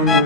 Assalamualaikum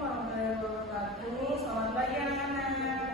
warahmatullahi wabarakatuh. Selamat pagi anak-anak.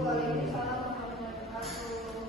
Waalaikumsalam warahmatullahi wabarakatuh.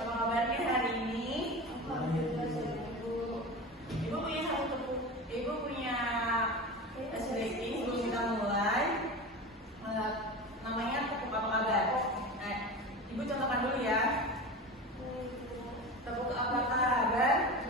Apa kabarnya hari ini? Ibu punya satu tepuk. Ibu punya SLP sebelum kita mulai. Namanya tepuk apa kabar? Ibu contohkan dulu ya. Tepuk apa kabar?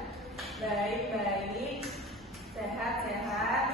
Baik-baik, sehat-sehat,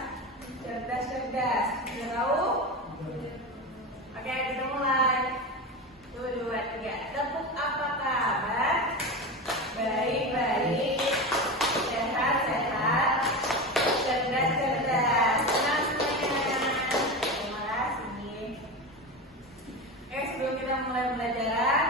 cerdas-cerdas. Sudah tahu? Oke, kita mulai. 1, 2, 3. Tepuk apa kabar? Baik-baik, sehat-sehat, cerdas-cerdas. Senang semuanya. Terima kasih. Oke, sebelum kita mulai pembelajaran,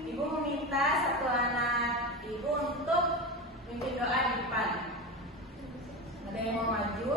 Ibu meminta satu anak Ibu untuk memimpin doa di depan. Ada yang mau maju?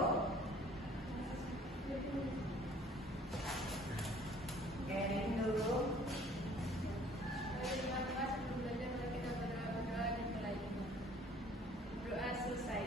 Oke, ini dulu. Doa selesai.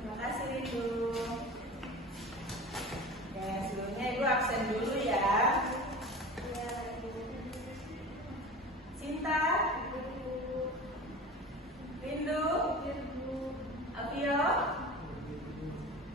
Terima kasih Ibu. Oke, sebelumnya Ibu absen dulu ya. Cinta, Rindu, Apio,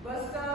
Bosco,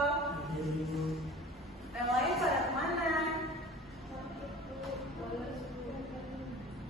yang lain pada kemana?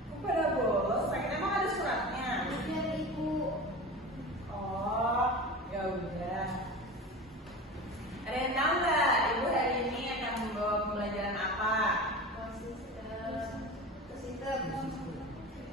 Kok pada bolos? Emang ada suratnya? Oh, ya udah. Ada yang tahu nggak Ibu hari ini akan membawa pembelajaran apa?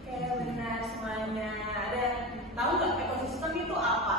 Oke, benar semuanya. Ada yang tahu nggak ekosistem itu apa?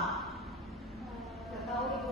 Nggak tahu Ibu.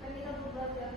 Kan kita belum belajar.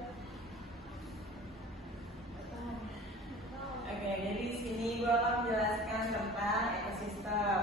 Oke, jadi di sini Ibu akan menjelaskan tentang ekosistem.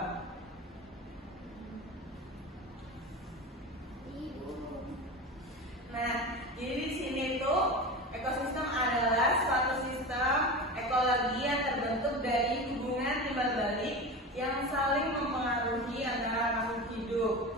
Nah, jadi di sini tuh ekosistem adalah suatu sistem ekologi yang terbentuk dari hubungan timbal balik yang saling mempengaruhi antara makhluk hidup.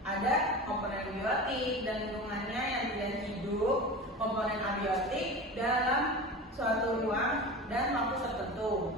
Ada komponen biotik dan lingkungannya yang tidak hidup, komponen abiotik dalam suatu ruang dan waktu tertentu.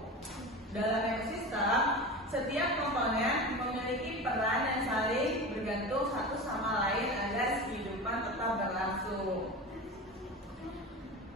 Dalam ekosistem, setiap komponen memiliki peran yang saling bergantung satu sama lain agar kehidupan tetap berlangsung.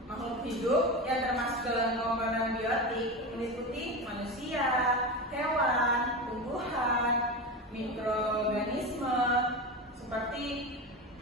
Makhluk hidup yang termasuk dalam komponen biotik meliputi manusia, hewan, tumbuhan, mikroorganisme seperti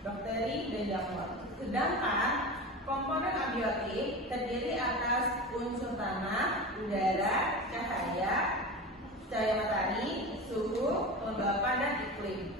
bakteri dan jamur. Sedangkan komponen abiotik terdiri atas unsur tanah, udara, cahaya matahari, suhu, kelembapan, dan iklim.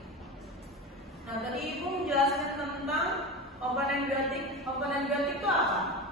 Nah, tadi Ibu menjelaskan tentang komponen biotik. Komponen biotik itu apa?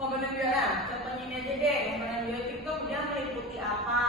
Komponen biotik, contohnya ini aja deh. Komponen biotik itu dia meliputi apa?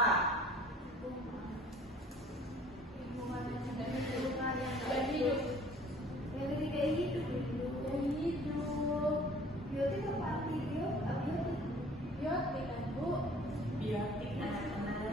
Biotik anak-anak.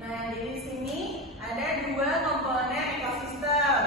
Nah, di sini ada dua komponen ekosistem.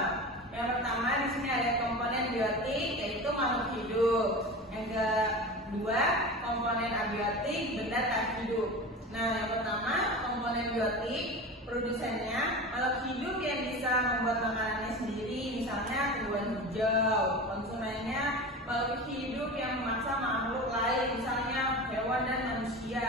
Yang pertama di sini ada komponen biotik, yaitu makhluk hidup. Yang kedua komponen abiotik, benda tak hidup. Nah, yang pertama komponen biotik, produsennya makhluk hidup yang bisa membuat makanannya sendiri, misalnya tumbuhan hijau. Konsumennya makhluk hidup yang memaksa makhluk lain, misalnya hewan dan manusia.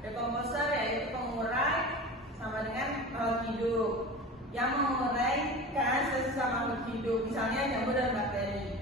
Dekomposer yaitu pengurai, sama dengan makhluk hidup yang menguraikan sisa makhluk hidup, misalnya jamur dan bakteri.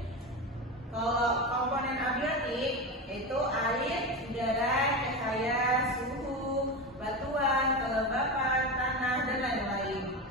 Kalau komponen abiotik yaitu air, udara, cahaya, suhu, batuan, kelembapan, tanah, dan lain-lain.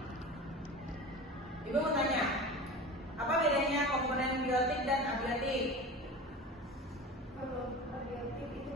Ibu mau tanya, apa bedanya komponen biotik dan abiotik? Kalau abiotik itu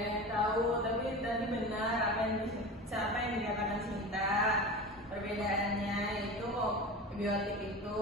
ada yang tahu, tapi tadi benar siapa yang dikatakan Sinta. Perbedaannya itu abiotik itu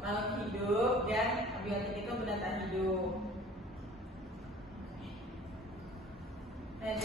makhluk hidup dan abiotik itu benda tak hidup. Nah,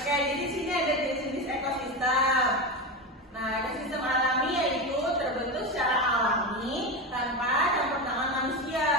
jadi di sini ada jenis ekosistem. Nah, ekosistem alami yaitu terbentuk secara alami tanpa campur tangan manusia.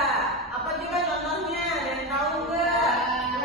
Apa juga contohnya? Ada yang tahu nggak?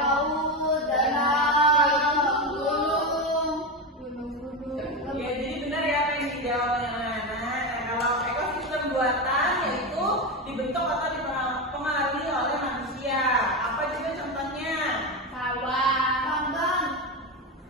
Laut, danau, gunung. Ya, jadi benar ya apa yang dijawab yang mana. Nah, kalau ekosistem buatan yaitu dibentuk atau dipengaruhi oleh manusia. Apa juga contohnya? Sawah, tambang,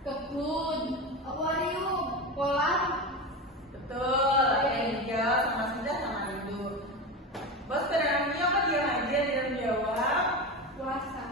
kebun, akuarium, kolam. Betul, yang dijawab sama sudah sama itu. Bos pedagangnya apa dia aja dia menjawab? Puasa.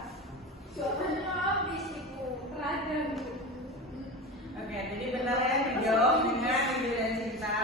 Soalnya habis itu radang. Oke, jadi benar ya dijawab dengan ide dan cinta.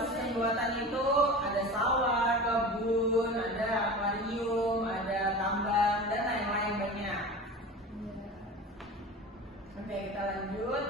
Sistem buatan itu ada sawah, kebun, ada akuarium, ada tambang dan lain-lain banyak. Oke, kita lanjut.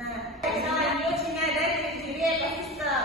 Nah, kita lanjut sini ada ciri-ciri ekosistem.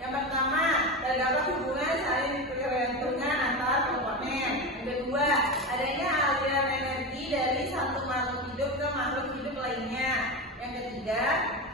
Yang pertama, terdapat hubungan saling ketergantungan antar komponen. Yang kedua, adanya aliran energi dari satu makhluk hidup ke makhluk hidup lainnya. Yang ketiga,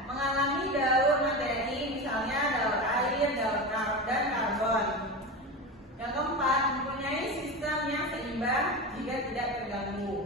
mengalami daur materi, misalnya daur air, daur dan karbon. Yang keempat, mempunyai sistem yang seimbang jika tidak terganggu.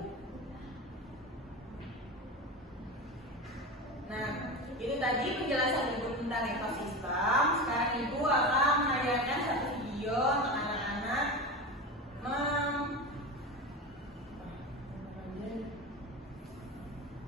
Nah, itu tadi penjelasan Ibu tentang ekosistem. Sekarang Ibu akan menayangkan satu video untuk anak-anak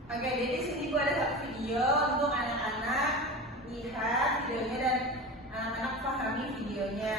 Oke, jadi di sini Ibu ada satu video untuk anak-anak lihat videonya dan anak-anak pahami videonya.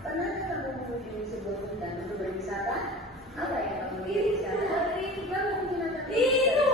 Pernah kamu mengunjungi sebuah hutan untuk berwisata? Apa yang kamu lihat di sana? Kamu menggunakan Itu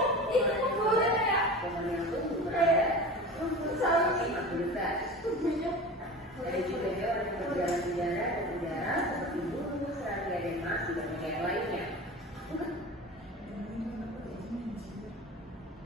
boleh ya? pohon yang tumbuh berada, rumput sangat dekat. Ada juga orang yang berjalan di darat dan udara seperti burung, serangga dan masih banyak yang lainnya.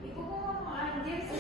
Ibu kok ngomong anjir sih?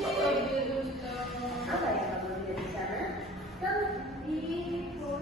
Apa yang kamu lihat di sana? Kamu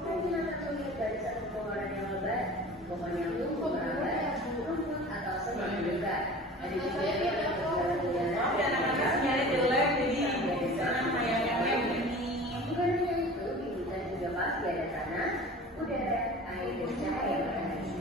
menggunakan kulit dari satu pohon yang lebat, pohon yang tumbuh berada, rumput atau semakin dekat. Ada juga orang yang berjalan di darat. Maaf ya anak-anak sinyalnya jelek, jadi jangan sayangnya begini. Bukan hanya itu, di hutan juga pasti ada tanah, udara, air, dan cahaya matahari.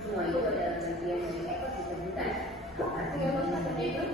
Semua itu adalah bagian dari ekosistem hutan. Arti ekosistem itu,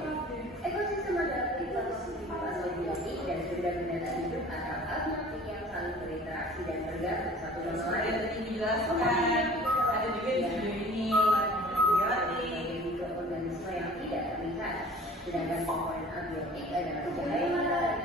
ekosistem adalah perilaku hidup atau biotik dan benda-benda tak hidup atau abiotik yang saling berinteraksi dan bergantung satu sama Sudah lain. tadi dijelaskan, ada juga di video ini antibiotik. Mikroorganisme yang tidak terlihat, sedangkan komponen abiotik adalah cahaya matahari,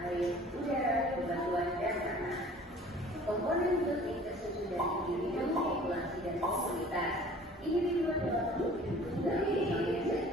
air, udara, bebatuan, dan tanah. Komponen biotik tersusun dari individu, populasi, dan komunitas. Individu adalah makhluk hidup tunggal, misalnya sel.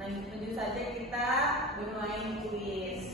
Nah, tentu saja kita bermain kuis.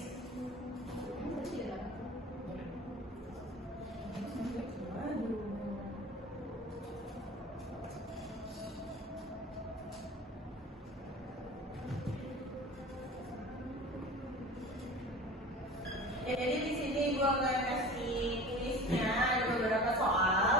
Ya, jadi di sini gua akan kasih kuisnya, ada beberapa soal.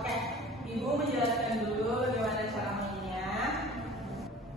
Oke, Ibu menjelaskan dulu bagaimana cara mainnya.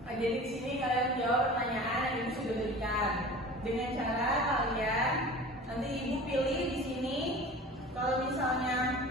Nah, jadi di sini kalian jawab pertanyaan yang Ibu sudah berikan dengan cara kalian nanti Ibu pilih di sini. Kalau misalnya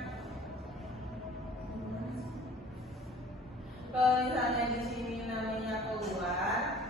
di sini namanya keluar,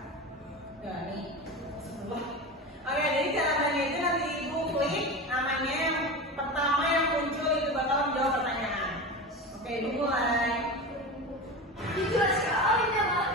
ya nih. Oke, jadi cara mainnya itu nanti Ibu klik namanya yang pertama yang muncul itu bakal menjawab pertanyaan. Oke, Ibu mulai. Jujur sekali ya, Mas.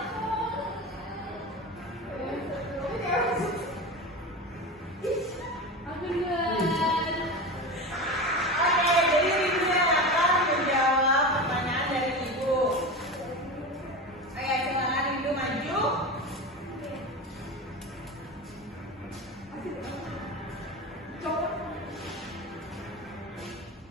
Aku lihat.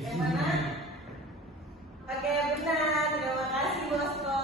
Yang mana? Oke, benar. Terima kasih Bosco.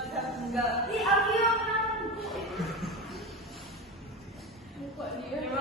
Bisa enggak? Terima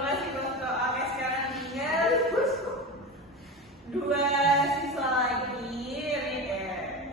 kasih Bosco. Oke, sekarang tinggal dua siswa lagi,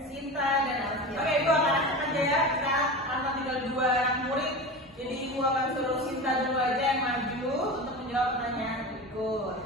Sinta dan Alfia. Oke, ibu akan aja ya. Kita karena tinggal dua anak murid, jadi ibu akan suruh Sinta dulu aja yang maju untuk menjawab pertanyaan berikut.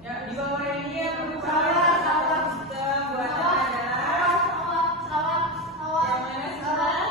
Ya, di bawah ini ya merupakan sistem buatan adalah yang mana salah?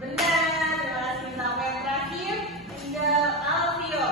Benar, terima kasih. Sampai yang terakhir tinggal Alfio.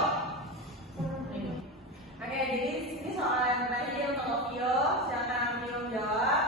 Oke, jadi ini soal yang terakhir untuk Alfio. Silakan Alfio jawab.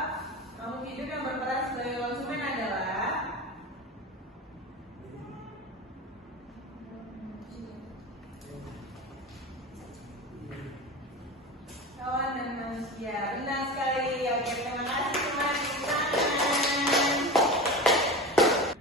Makhluk hidup yang berperan sebagai konsumen adalah hewan dan manusia. Benar sekali. Oke, terima kasih semua.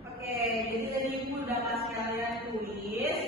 Oke, jadi tadi ibu udah kasih kalian tulis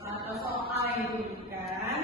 atau soal yang diberikan.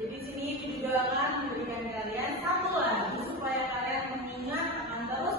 Jadi sini ibu juga akan memberikan kalian satu lagi supaya kalian mengingat akan terus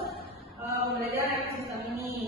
belajar ekosistem ini.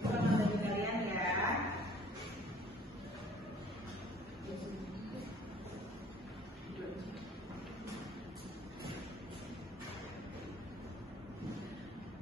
Itu akan bagi kalian ya.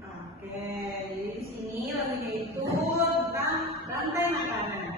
Oke, jadi di sini lebihnya itu tentang rantai makanan.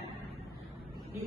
Di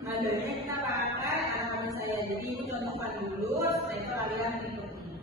nadanya kita pakai anak saya. Jadi ibu contohkan dulu, setelah itu kalian ikuti.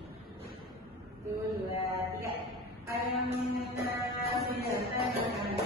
1, 2, 3. Ayam mengenal senjata makanan.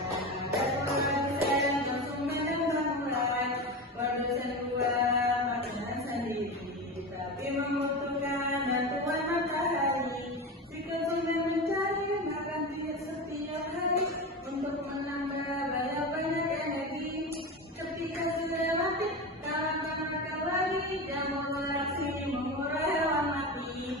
Produsen, konsumen dan bangunan. Produsen buah makanan sendiri, tapi membutuhkan bantuan matahari. Si konsumen mencari makan setiap hari untuk menambah banyak energi. Ketika sudah mati, kawan-kawan makan lagi, jamur bereaksi mengurai hewan mati.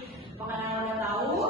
Makanan yang udah tahu?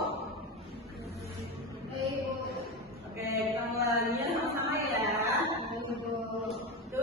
Oke, kita mulai lagi ya sama-sama ya. 1, 2, 3.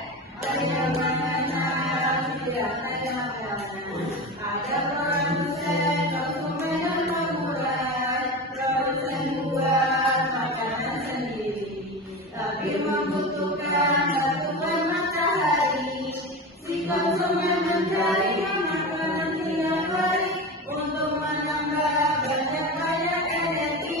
Ada makanan, tidak ada makanan. Ada produsen, konsumen dan pemurah. Produsen buat makanan sendiri, tapi membutuhkan bantuan matahari. Si konsumen mencari makanan tiap hari untuk menambah banyak energi.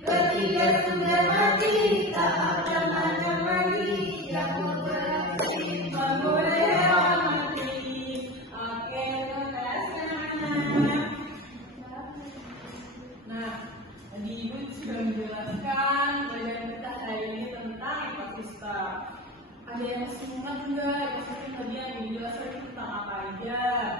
Ketika sudah mati, tak akan ada lagi yang bereaksi mengurai hewan mati. Oke, terima kasih anak-anak. Nah, tadi ibu sudah menjelaskan pelajaran kita hari ini tentang ekosistem. Ada yang masih ingat enggak ekosistem tadi yang dijelaskan itu tentang apa aja?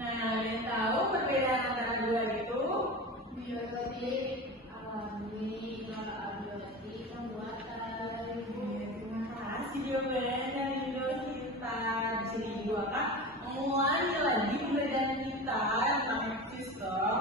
Nah, ada yang tahu perbedaan antara dua itu? Terima kasih jawabannya dari Ibu kita. Jadi ibu akan mengulangi lagi pembelajaran kita tentang ekosistem,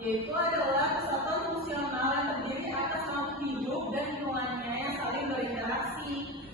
yaitu adalah kesatuan fungsional yang terdiri atas makhluk hidup dan lingkungannya yang saling berinteraksi.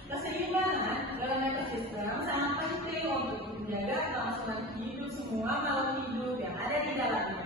Keseimbangan dalam ekosistem sangat penting untuk menjaga kelangsungan hidup semua makhluk hidup yang ada di dalamnya.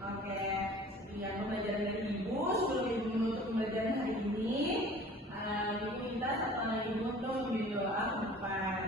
Oke, sekian pembelajaran dari ibu. Sebelum ibu menutup pembelajaran hari ini, ibu minta satu lagi ibu untuk memberi doa ke depan.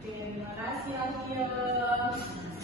Oke, terima kasih Alfio.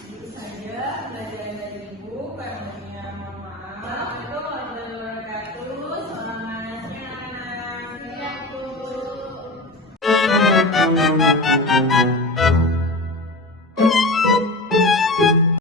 Itu saja pelajaran dari ibu. Karena mohon maaf. Assalamualaikum warahmatullahi wabarakatuh. Selamat siang anak-anak. Siap, Bu.